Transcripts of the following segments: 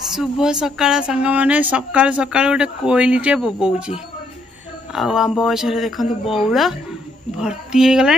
शुभ सकाळ सांग मैंने सकाल सकाल गोटे कोईलीटे बोबौची आंब गछरे देखते बौल भर्ती हो गला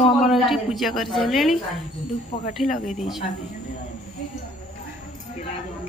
आमर ये पूजा कर सारे धूप काठी लगे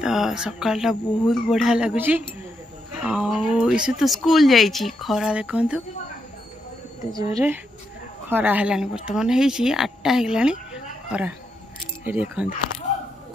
तो सकालटा बहुत बढ़िया लगुच इसे तो स्कूल जाइए खरा देखु तो जोरे खरा है बर्तमान हो 8टा हो खरा ये देखते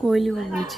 कोईली बोबुच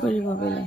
कोईली बोबेले।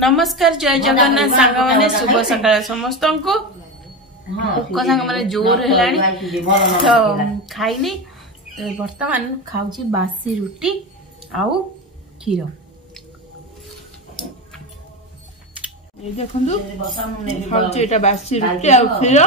नमस्कार जय जगन्नाथ सांग मैंने शुभ सकाळ समस्त को भोक सांग मैंने जोर है तो खाइनी बर्तमान खाऊची बासी रुटी आउ क्षीर ये देखंतु खाऊची एटा बासी रुटी आउ क्षीर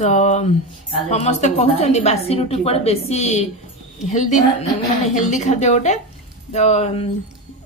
तो समस्त कहउछंदी बासी रुटी पर बेसी हेल्दी माने हेल्दी खाद्य गोटे तो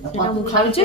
सेटा मु खाऊची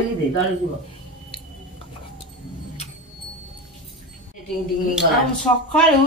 सकाळु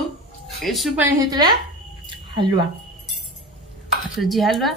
एसु पई हेतला हलवा सुजी हलवा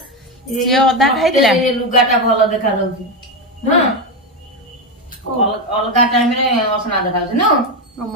से अदा खाइतला लुगाटा भलो देखा जाउची हां अलगा टाइम रे असना देखा जाउची न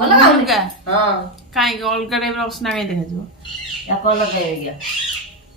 अलगा हां काई अलगा टाइम रे असना काई देखा जो या कल के गया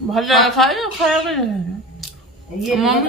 भलो खायो खराब ये मन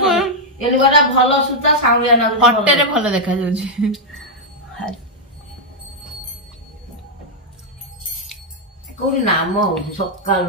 ए लुगाटा भलो सुता साउलिया ना हट्टे रे भलो देखा जाउची कोई नाम हो सकाल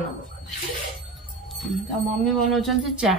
तो मम्मी बनाउछन्ती चा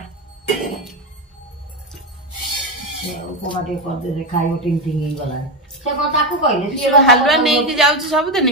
उपमा टे कर दे खाइयो टिंग टिंग गला से को ताकू कहले से हलवा नै कि जाउछ सब दिन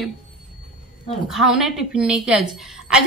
खाउ नै टिफिन नै कि आज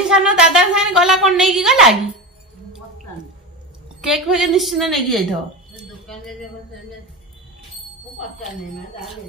सानो दादा साने गला कोन नै कि गला कि केक हो जे निश्चित नै कि जाइथो दुकान ले जे वो पता नै मैं डाले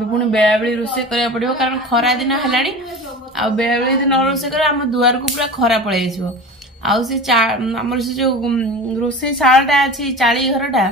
पुणी बेला बेली रोषे करा पड़ो कारण खरा दिन है आ बेला बेली दिन रोषे कर आम दुआर को पूरा खरा पड़े आमर से जो रोषे शालाटा अच्छी चाली घरटा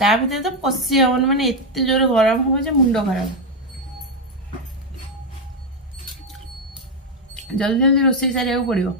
ता भर तो पशि हन माने एत जोर गरम हम मुंड खराब जल्दी जल्दी रोषे सारे पड़ो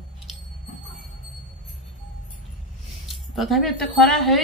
तथापि एत खरा है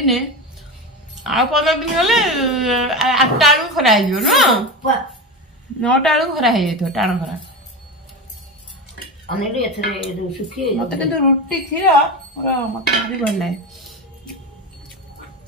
आ 15 दिन गले 8टा आलू खरा हो न 9टा आलू खरा हो टाण खरा मत रुटी क्षीर मत भारी भल लगे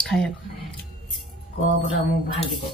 खाया कपड़ा मु भाजी को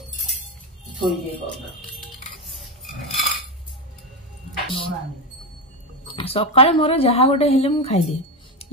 सकाଳେ मोर जहा गोटे हेले मु खाइदिए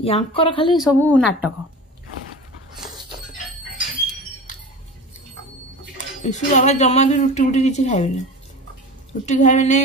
यांकर खाली सब नाटक इस बाबा जमा भी रुटी उटी किसी खाइबे रुटी खाइबे नहीं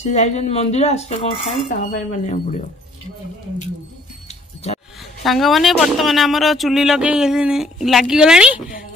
से जाइए मंदिर आसते कौन खाए बना पड़ो सांग मैंने बर्तमान आमर चुली लगे लगिगला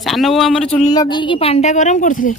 सान बो आमर चुली लगे पानीटा गरम करते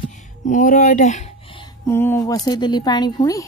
मोर यहाँ बसईदेली पानी पुणी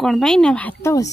कौन पाई ना भात बस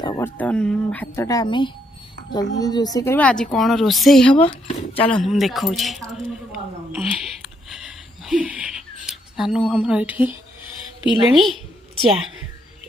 तो बर्तमान भातटा आम जल्दी जल्दी रोषे कर आज कौन रोषे हम चलो तुम देखा सानू आम ये पीले चा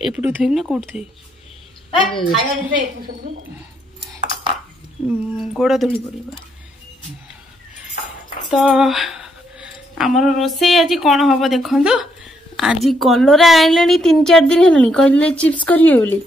एपटू थी ना कौट थी गोड़ धोली पड़ा तो आमर रोषे आज कौन हम देखु आज कलरा आने 3-4 दिन है कहले चिप्स करिए बोली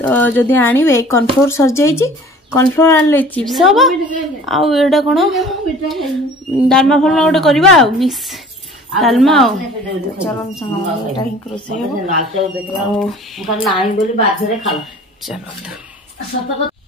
तो जदि आणवे कॉर्नफ्लोर सर जाइए कॉर्नफ्लोर आनले चिप्स हम आटा कौन डालमा फलमा गोटे करवा मिक्स डालमा चलो रोषे चलो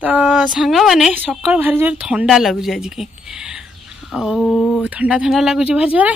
तो सांग मैंने सका भारी जोर ठंडा लगुच आज के ठंडा ठंडा लगुच भारी जोर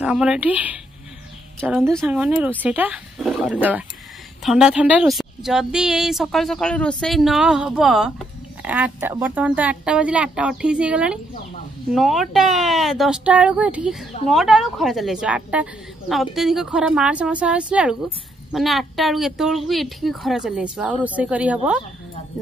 तो आमर ये चलते सांग मैंने रोषेटा करदे ठंडा ठंडा रोषे जदि यही सकाल सकाल रोषे न हम बर्तमान तो 8टा बजले 8:28 हो गला 9टा 10टा बेलू ये 9टा बेलू खरा चल 8टा अत्यधिक खरा मार्च मस आसला बेलू ମାନେ 8ଟା ବେଳକୁ ଏତେବେଳକୁ ବି ଏଠିକି ଖରା ଚାଲି ଆସିବ ଆଉ ରୋଷେଇ କରିହେବ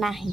ନାହିଁ।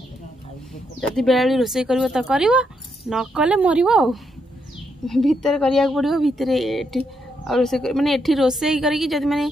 ଯଦି ବେଳାବେଳି ରୋଷେଇ କରିବ ତ କରିବ, ନ କଲେ ମରିବ ଆଉ। ଭିତରେ କରିବାକୁ ପଡ଼ିବ, ଭିତରେ ଏଠି ଆଉ ରୋଷେଇ ମାନେ ଏଠି ରୋଷେଇ କରିକି ଯଦି ମାନେ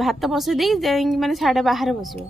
ଭାତ ବସେଇ ଦେଇକି ଯାଇକି ମାନେ ସାଡ଼େ ବାହାରେ ବସିବ,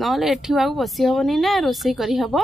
ନହେଲେ ଏଠି ଆଉ ବସି ହେବନି ନା ରୋଷେଇ କରିହେବ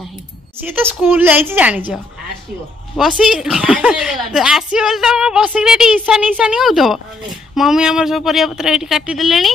ନାହିଁ। ସିଏ ତ ସ୍କୁଲ ଯାଇଛି ଜାଣିଛ, ବସି ଆସିବ ବୋଲି ତମ ବସିକି ଏଠି ଇଶାନି ହଉଥିବ। ମମି ଆମର ସବୁ ପରିବାପତ୍ର ଏଠି କାଟିଦେଲେଣି,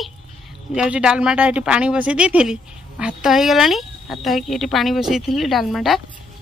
ଯାଉଛି ଡାଲମାଟା ଏଠି ପାଣି ବସେଇ ଦେଇଥିଲି, ଭାତ ହେଇଗଲାଣି, ଭାତ ହେଇକି ଏଠି ପାଣି ବସେଇଥିଲି, ଡାଲମାଟା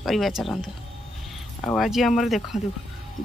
କରିବା ଚାଲନ୍ତୁ। ଆଉ ଆଜି ଆମର ଦେଖନ୍ତୁ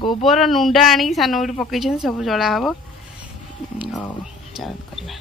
ଗୋବର ନୁଣ୍ଡା ଆଣିକି ସାନ ଏଠି ପକେଇଛନ୍ତି, ସବୁ ଜଳା ହବ। ଆଉ ଚାଲନ୍ତୁ କରିବା।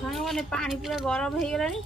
ସାଙ୍ଗମାନେ ପାଣି ପୁରା ଗରମ ହେଇଗଲାଣି।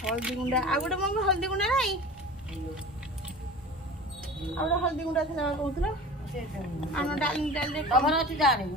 ହଳଦୀ ଗୁଣ୍ଡା ଆଉ ଗୋଟେ ମଙ୍ଗୁ ହଳଦୀ ଗୁଣ୍ଡା ନାହିଁ, ଆଉ ଗୋଟେ ହଳଦୀ ଗୁଣ୍ଡା ଥିଲା କହୁଥିଲ। ଆମ ଡାଲି ଅଛି ଜାଣିବୁ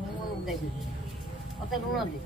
ମତେ ଲୁଣ ଦେ,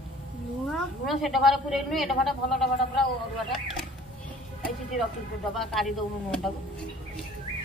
ଲୁଣ ସେ ଡବାରେ ପୁରେଇଲୁ। ଏ ଡବାଟା ଭଲ ଡବାଟା ପୁରା ଅରୁଆଟା ଏଇ ସେଠି ରଖିଛୁ, ଡବା କାଢି ଦଉନୁ ଲୁଣଟାକୁ,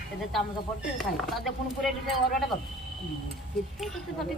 କେତେ ଚାମଚ ପଡୁଛି ଖାଇ ତା ଦେ ପୁଣି ପୁରେଇଲୁ ସେ ଅରୁଆଟା କର। କେତେ କେତେ ପାଟି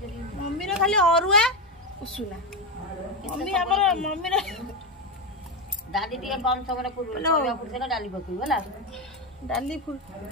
କରି ମମିର ଖାଲି ଅରୁଆ ଉଷୁନା। ମମି ଆମର ମମିର ଡାଲି ଟିକେ କମ ସମୟରେ ପରିବା ଫୁଟିସାରିଲେ ଡାଲି ପକେଇବୁ ହେଲା। ଡାଲି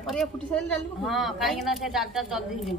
ପରିବା ଫୁଟି ସାରିଲେ ଡାଲି ପକେଇବୁ। ହଁ, କାହିଁକି ନା ସେ ଡାଲିଟା ଜଲ୍ଦି ହେଇଯିବ।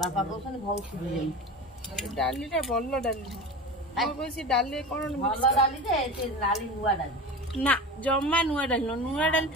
ବାପା କହୁଛନ୍ତି ବହୁତ ଫୁଟିଯାଇ ଡାଲିଟା ଭଲ ଡାଲି। ସେ ଡାଲି କଣ ଭଲ ଡାଲି ଯେ ସେ ଡାଲି ନୂଆ ଡାଲି ନା, ଜମା ନୂଆ ଡାଲି ନୁହଁ। ନୂଆ ଡାଲି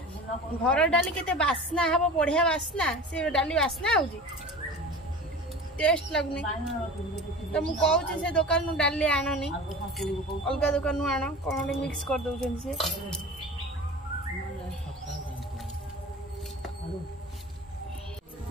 ଘର ଡାଲି କେତେ ବାସ୍ନା ହବ, ବଢିଆ ବାସ୍ନା। ସେ ଡାଲି ବାସ୍ନା ହଉଛି, ଟେଷ୍ଟ ଲାଗୁନି। ତ ମୁଁ କହୁଛି ସେ ଦୋକାନରୁ ଡାଲି ଆଣନି, ଅଲଗା ଦୋକାନରୁ ଆଣ, କଣ ଗୋଟେ ମିକ୍ସ କରିଦଉଛନ୍ତି ସେ।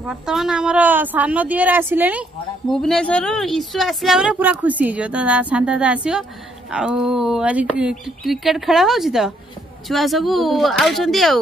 ବର୍ତ୍ତମାନ ଆମର ସାନ ଦିଅର ଆସିଲେଣି ଭୁବନେଶ୍ୱରରୁ। ଇସୁ ଆସିଲା ପରେ ପୁରା ଖୁସି ହେଇଯିବ, ତ ଶାନ୍ତା ଆସିବ। ଆଉ ଆଜି କ୍ରିକେଟ ଖେଳ ହଉଛି ତ ଛୁଆ ସବୁ ଆଉଛନ୍ତି। ଆଉ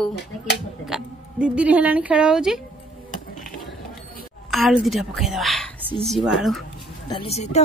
ଦି ଦିନ ହେଲାଣି ଖେଳ ହଉଛି। ଆଳୁ ଦିଟା ପକେଇଦବା, ସିଝିବ ଆଳୁ ଡାଲି ସହିତ।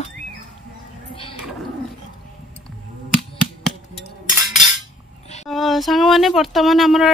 ସାଙ୍ଗମାନେ ବର୍ତ୍ତମାନ ଆମର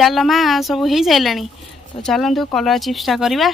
ଡାଲମା ସବୁ ହେଇସାରିଲାଣି। ତ ଚାଲନ୍ତୁ କଲରା ଚିପ୍ସଟା କରିବା।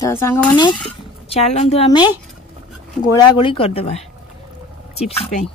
ତ ସାଙ୍ଗମାନେ ଚାଲନ୍ତୁ ଆମେ ଗୋଳା ଗୋଳି କରିଦେବା ଚିପ୍ସ ପାଇଁ।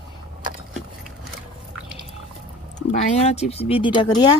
ବାଇଗଣ ଚିପ୍ସ ବି ଦିଟା କରିବା।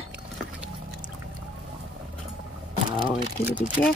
ଆଉ ଏଥିରେ ଟିକେ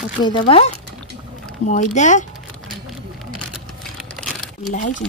ପକେଇଦବା ମଇଦା ହେଇଛି।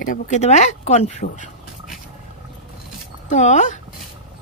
এটা পকাইদেবা কর্নফ্লোর। তো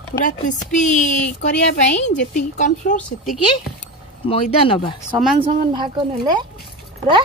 পুরা ক্রিস্পি করিয়া পাই যেতিকি কর্নফ্লোর সেতিকি ময়দা নবা, সমান সমান ভাগ নেলে পুরা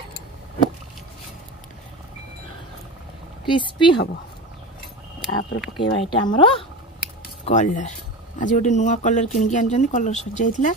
ক্রিস্পি হব। তারপরে পকাইবা এটা আমার কলর। আজ গোটে নুয়া কলর কিনিকি আনছন্তি, কলর সজাইছিলা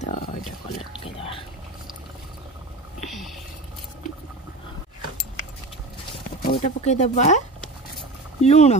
তো এটা কলর পকাইদেবা। ওটা পকাইদেবা লুণ,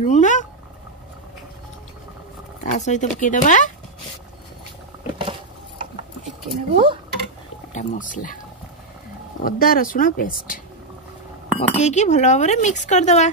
লুণ তা সহিত পকাইদেবা ଟିକେ ନେବୁ এটা মশলা ଅଦା ରସୁଣ ପେଷ୍ଟ ପକେଇକି ଭଲ ଭାବରେ ମିକ୍ସ କରିଦେବା।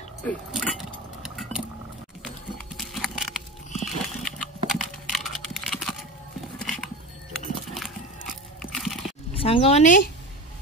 ସାଙ୍ଗମାନେ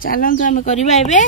ଚାଲନ୍ତୁ ଆମେ କରିବା ଏବେ।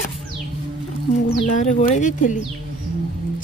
ମୁଁ ଭଲ ଭାବରେ ଗୋଳେଇ ଦେଇଥିଲି,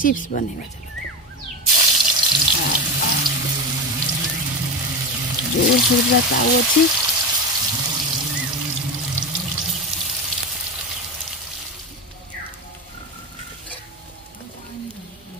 ଚିପ୍ସ ବନେଇବା। ଜୋର ସୋରଟା ତାଉ ଅଛି।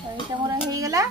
ଏଇଟା ମୋର ହେଇଗଲା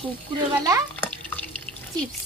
କୁକୁରେ ବାଲା ଚିପ୍ସ।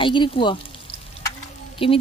खाई कुह केमी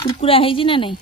कुरकुरा है ना नहीं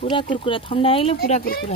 पूरा कुरकुरा ठंडा है पूरा कुरकुरा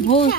बहुत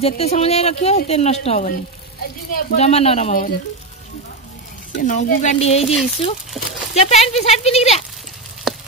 जिते समय रखिए हेते नष्ट हेनी जमा नरम हेनी से नंगू गांडी है पैंट भी सार्ट पिंधिक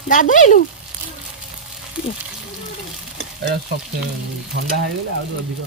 गाधलु ठंडा है अधिक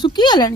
सुखी गला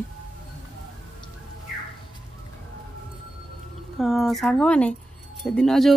तो सांग मैंने से दिन जो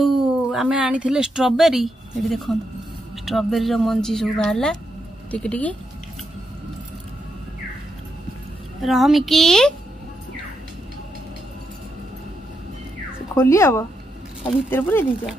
आम आनी स्ट्रॉबेरी ये देखो स्ट्रॉबेरी मंजी सब बाहर टिके टिके रह मिकी खोली हम भितर पूरे दी जा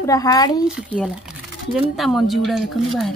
पूरा हार्ड ही सुखीगला जमी ता मंजी गुड़ा देखो बाहर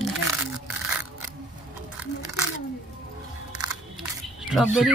स्ट्रॉबेरी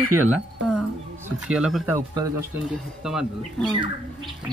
सुखीगला फिर ऊपर जस्ट इनके हाथ मार दे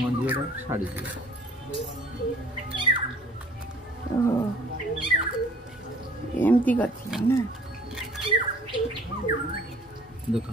मंजी गुड़ा छाड़ी दे एमती करथिला ना देखो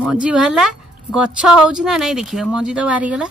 मंजी बाहरला गछ होउची ना नहीं देखिए मंजी तो बाहरी गला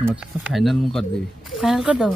गछ तो फाइनल मु कर देबी फाइनल कर दो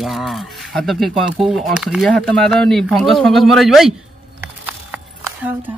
या हाथ के को ये हाथ मारनी फंगस फंगस मरई भाई थाउ था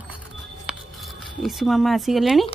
इसु मामा आसी गलेनी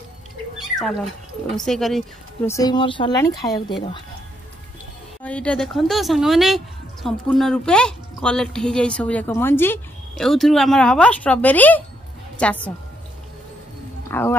चलो रोसे करी रोसे मोर सरलानी खाया दे दो ये देखो सांग मैंने संपूर्ण रूपे कलेक्ट हो जाए सब जाक मंजी एथु आमर हम स्ट्रॉबेरी चाष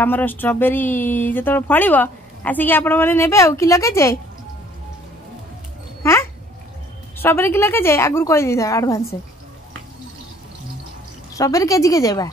आमर स्ट्रॉबेरी जो फल आसिक आपण मैंने ने किलो केजे हाँ स्ट्रॉबेरी किलो केजे आगुरी कही था आडभांस स्ट्रॉबेरी केजी केजे बा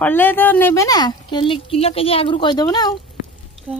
फले तो नेबे ना किलो केजी आगुरी कहीदेव ना तो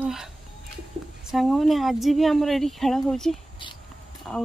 सांग मैंने आज भी आमर ये खेल हो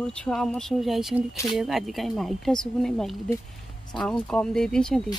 छुआ आमर सब जाइए खेल आज कहीं माइकटा शुभुनी माइक दे साउंड कम दे देती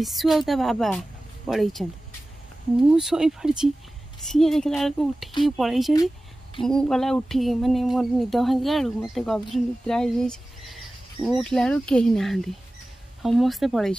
ईशु आ बाबा पलि मुई पड़ी सी देखला बेलू उठिकी पलि मु गला उठी माने मोर निद भांगा बेलू मत गभीर निद्रा हो उठला बेलू कहीं ना समस्ते पलि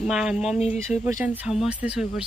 माँ मम्मी भी शोई पड़ समस्ते शोई पड़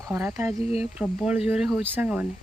खरा तो आज प्रबल जोर हो सांग मैंने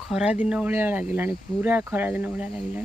खरा दिन भाया लगे पूरा खरा दिन भाया लगे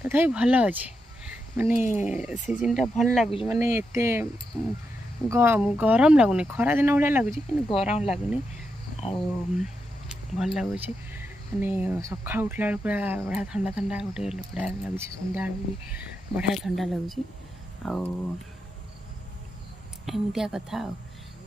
तथा भल अच्छे माने सीजन भल लगुच माने एते गरम लगुनि खरा दिन भाया लगुच गरम लगुनि भल लगुच माने सका उठला पूरा बढ़िया ठंडा ठंडा गोटे बढ़िया लगुच सन्ध्या भी बढ़िया ठंडा लगुच एमतिया कथा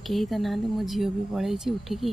कहीं तो ना मो झील भी पलि उठिकी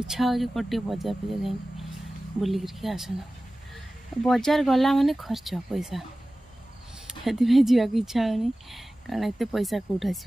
इच्छा हो कटे बजार फजार जा बुलिक आसन बजार गला माने खर्च पैसा से जावाक इच्छा होनी कारण एत पैसा कौट आस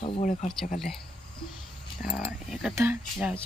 सब खर्च कले तो ये कथा जाऊँ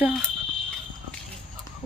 तो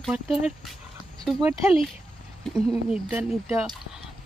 बर्तमान शुभली निद निद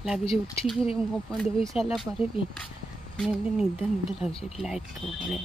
लगुच उठिक मुँह धोई सारा पर भी निद निद लगुच लाइट को पड़े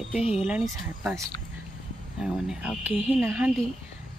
आगला 5:30 मैंने आई नहांती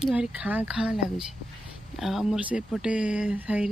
भारी खाँ खाँ लगुच आमर से पटे साई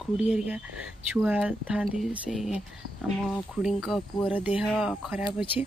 खुड़ी हरिका छुआ था से आम खुड़ी पुअर देह खराब अच्छे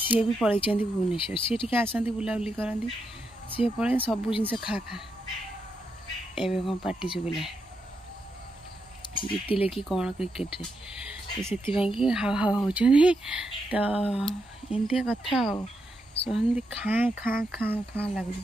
सी भी पलि भुवनेश्वर सी टी आसती बुलाबुली करती सी पड़े सब जिन खा खा एवं कौन पार्टी चुबिला जीतिले कि कौन क्रिकेट रे तो से हाव हाव होती तो एमती कथा सहमती खाँ खाँ खाँ खाँ लगुच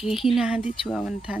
कहीं नहांती छुआ मैंने था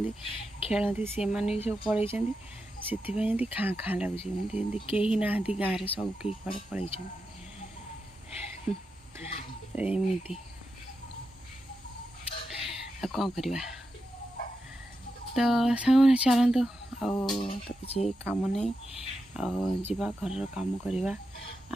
खेलती से भी सब पलि से खाँ खाँ लगुच कहीं नहांती गाँव में सब कई कड़े पलि एमती कौन करवा तो सामने चलतु तो किसी काम नहीं आवा घर काम करवा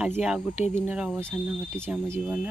आज आ गोटे दिन अवसान घटी आम जीवन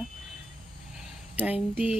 तो एमती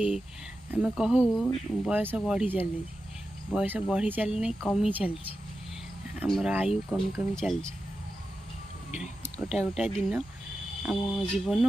आम कहू बयस बढ़ी चली बयस बढ़ी चलनी कमी चलची आमर आयु कमी कमी चलची गोटा गोटा दिन आम जीवन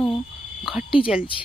घटी चलची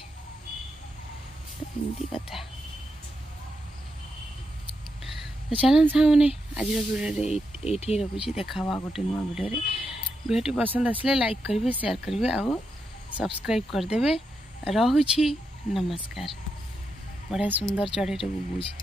तो एमती कथा तो चलन सामने आज वीडियो ये रखुची देखा गोटे नुआ वीडियोटी पसंद आसले लाइक करेंगे शेयर करेंगे आउ सब्सक्राइब करदे रहुछि नमस्कार। बढ़िया सुंदर चढ़ेटे बुझी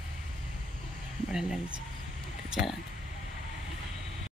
बढ़िया लगे चलते।